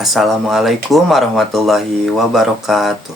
Assalamualaikum warahmatullahi wabarakatuh.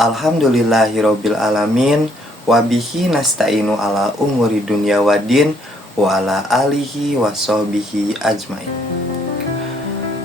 Alhamdulillahirabbil alamin wabihi nasta'inu ala umuri dunya waddin wa ala alihi washabihi ajmain.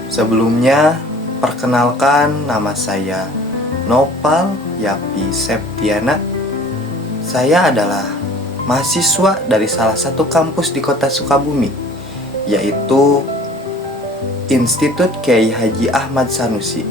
Sebelumnya, perkenalkan, nama saya Nopal Yapi Septiana. Saya adalah mahasiswa dari salah satu kampus di kota Sukabumi, yaitu Institut Kiai Haji Ahmad Sanusi,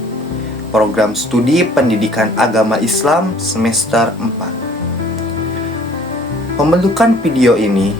program studi pendidikan agama Islam semester 4. Pembentukan video ini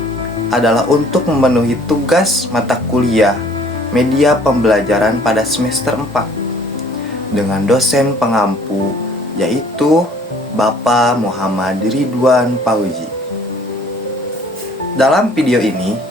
adalah untuk memenuhi tugas mata kuliah media pembelajaran pada semester 4 dengan dosen pengampu, yaitu Bapak Muhammad Ridwan Fauzi. Dalam video ini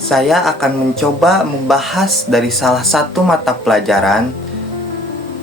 saya akan mencoba membahas dari salah satu mata pelajaran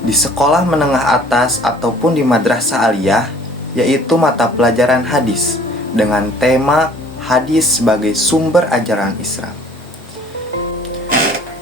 di sekolah menengah atas ataupun di madrasah aliyah, yaitu mata pelajaran hadis dengan tema hadis sebagai sumber ajaran Islam.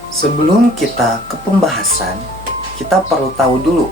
Sebelum kita ke pembahasan, kita perlu tahu dulu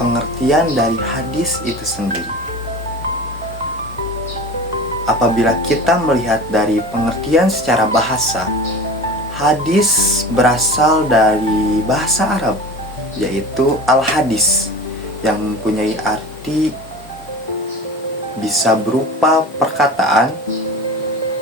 pengertian dari hadis itu sendiri. Apabila kita melihat dari pengertian secara bahasa, hadis berasal dari bahasa Arab, yaitu al-hadis, yang mempunyai arti bisa berupa perkataan,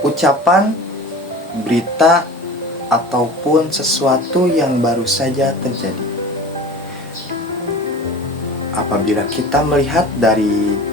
ucapan, berita, ataupun sesuatu yang baru saja terjadi. Apabila kita melihat dari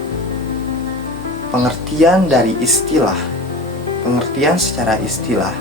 pengertian secara istilah,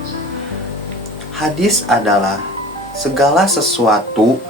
hadis adalah segala sesuatu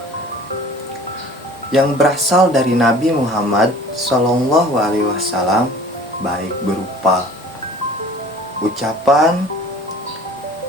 yang berasal dari Nabi Muhammad SAW, baik berupa ucapan,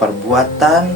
perbuatan,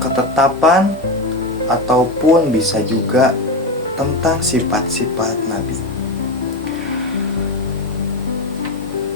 ketetapan, ataupun bisa juga tentang sifat-sifat Nabi.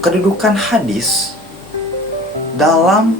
Kedudukan hadis dalam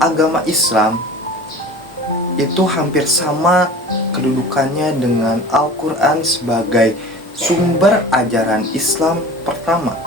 agama Islam itu hampir sama kedudukannya dengan Al-Quran sebagai sumber ajaran Islam pertama.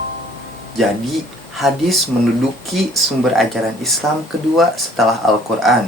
Jadi hadis menduduki sumber ajaran Islam kedua setelah Al-Quran.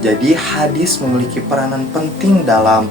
Jadi hadis memiliki peranan penting dalam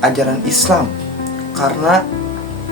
ajaran Islam karena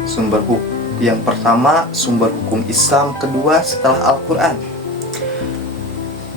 sumber hukum yang pertama, sumber hukum Islam kedua setelah Al-Quran.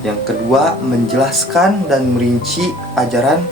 Yang kedua, menjelaskan dan merinci ajaran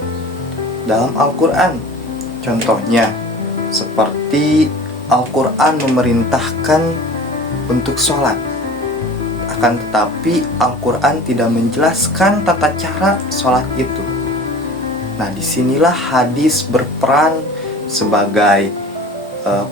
dalam Al-Quran. Contohnya, seperti Al-Quran memerintahkan untuk sholat. Akan tetapi, Al-Quran tidak menjelaskan tata cara sholat itu. Nah, disinilah hadis berperan sebagai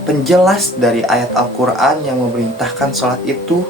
penjelas dari ayat Al-Quran yang memerintahkan sholat itu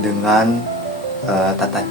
dengan tata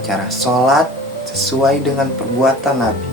cara sholat sesuai dengan perbuatan Nabi.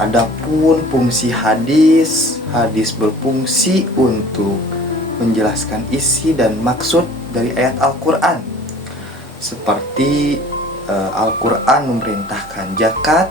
Adapun fungsi hadis berfungsi untuk menjelaskan isi dan maksud dari ayat Al-Quran. Seperti Al-Quran memerintahkan zakat,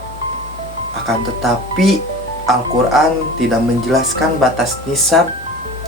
akan tetapi Al-Quran tidak menjelaskan batas nisab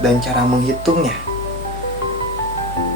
dan cara menghitungnya.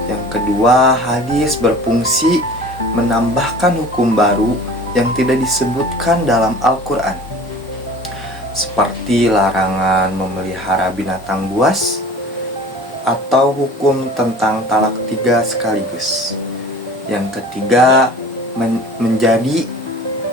Yang kedua, hadis berfungsi menambahkan hukum baru yang tidak disebutkan dalam Al-Quran, seperti larangan memelihara binatang buas atau hukum tentang talak 3 sekaligus. Yang ketiga, menjadi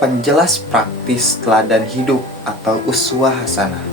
penjelas praktis teladan hidup atau uswah hasanah,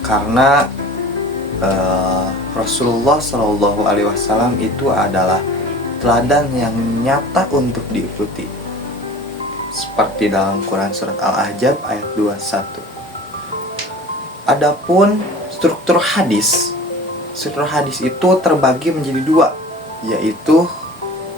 karena Rasulullah SAW itu adalah teladan yang nyata untuk diikuti, seperti dalam Quran surat Al-Ahzab ayat 21. Adapun struktur hadis itu terbagi menjadi dua, yaitu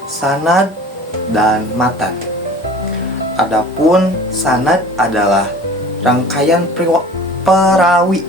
sanad dan matan. Adapun sanad adalah rangkaian perawi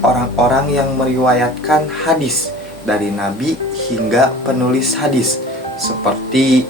orang-orang yang meriwayatkan hadis dari Nabi hingga penulis hadis, seperti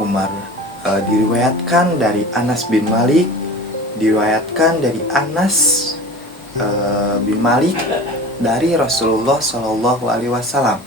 Umar. Diriwayatkan dari Anas bin Malik, diriwayatkan dari Anas bin Malik dari Rasulullah Shallallahu Alaihi Wasallam.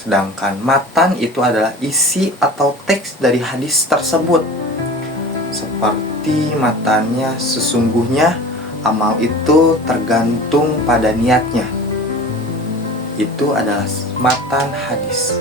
Sedangkan matan itu adalah isi atau teks dari hadis tersebut. Seperti matanya, sesungguhnya amal itu tergantung pada niatnya. Itu adalah matan hadis.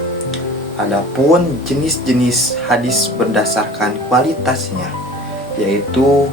Adapun jenis-jenis hadis berdasarkan kualitasnya, yaitu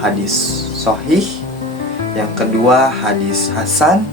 hadis sahih, yang kedua hadis hasan,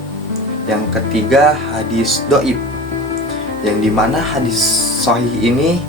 yang ketiga hadis dhaif. Yang dimana hadis sahih ini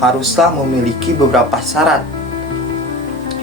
haruslah memiliki beberapa syarat.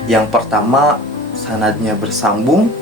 Yang pertama, sanadnya bersambung.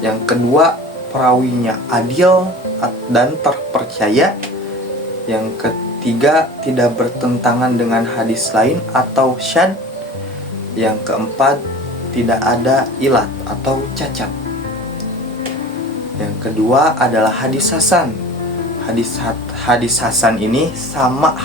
Yang kedua, perawinya adil dan terpercaya. Yang ketiga, tidak bertentangan dengan hadis lain atau syadz. Yang keempat, tidak ada ilat atau cacat. Yang kedua adalah hadis hasan. Hadis hasan ini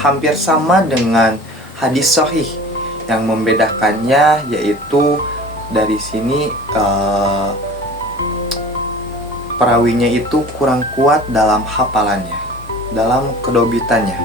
hampir sama dengan hadis sahih. Yang membedakannya yaitu dari sini perawinya itu kurang kuat dalam hafalannya, dalam kedobitannya.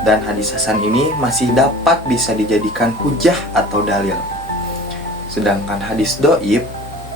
Dan hadis hasan ini masih dapat bisa dijadikan hujah atau dalil. Sedangkan hadis dhaif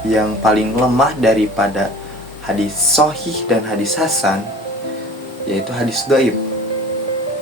yang paling lemah daripada hadis sahih dan hadis hasan yaitu hadis dhaif.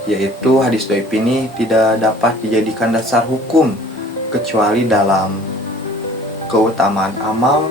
Yaitu hadis dhaif ini tidak dapat dijadikan dasar hukum kecuali dalam keutamaan amal,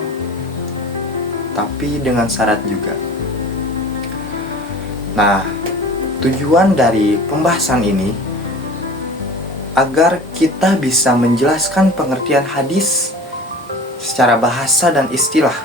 tapi dengan syarat juga. Nah, tujuan dari pembahasan ini agar kita bisa menjelaskan pengertian hadis secara bahasa dan istilah,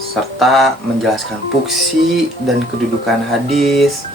serta menjelaskan fungsi dan kedudukan hadis,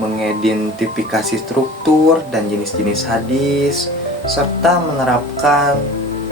mengidentifikasi struktur dan jenis-jenis hadis, serta menerapkan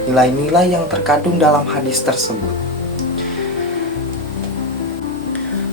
nilai-nilai yang terkandung dalam hadis tersebut.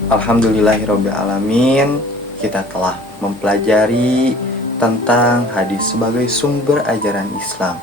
Alhamdulillahirabbil alamin, kita telah mempelajari tentang hadis sebagai sumber ajaran Islam,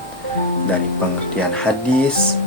dari pengertian hadis,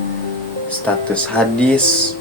status hadis,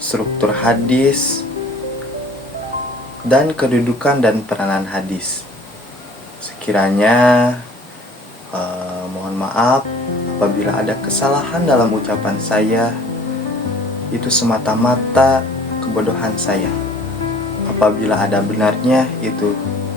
struktur hadis, dan kedudukan dan peranan hadis. Sekiranya mohon maaf apabila ada kesalahan dalam ucapan saya, itu semata-mata kebodohan saya. Apabila ada benarnya, itu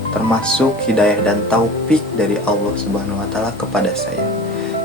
termasuk hidayah dan taufik dari Allah Subhanahu wa Ta'ala kepada saya.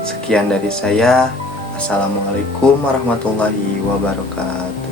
Sekian dari saya. Assalamualaikum warahmatullahi wabarakatuh.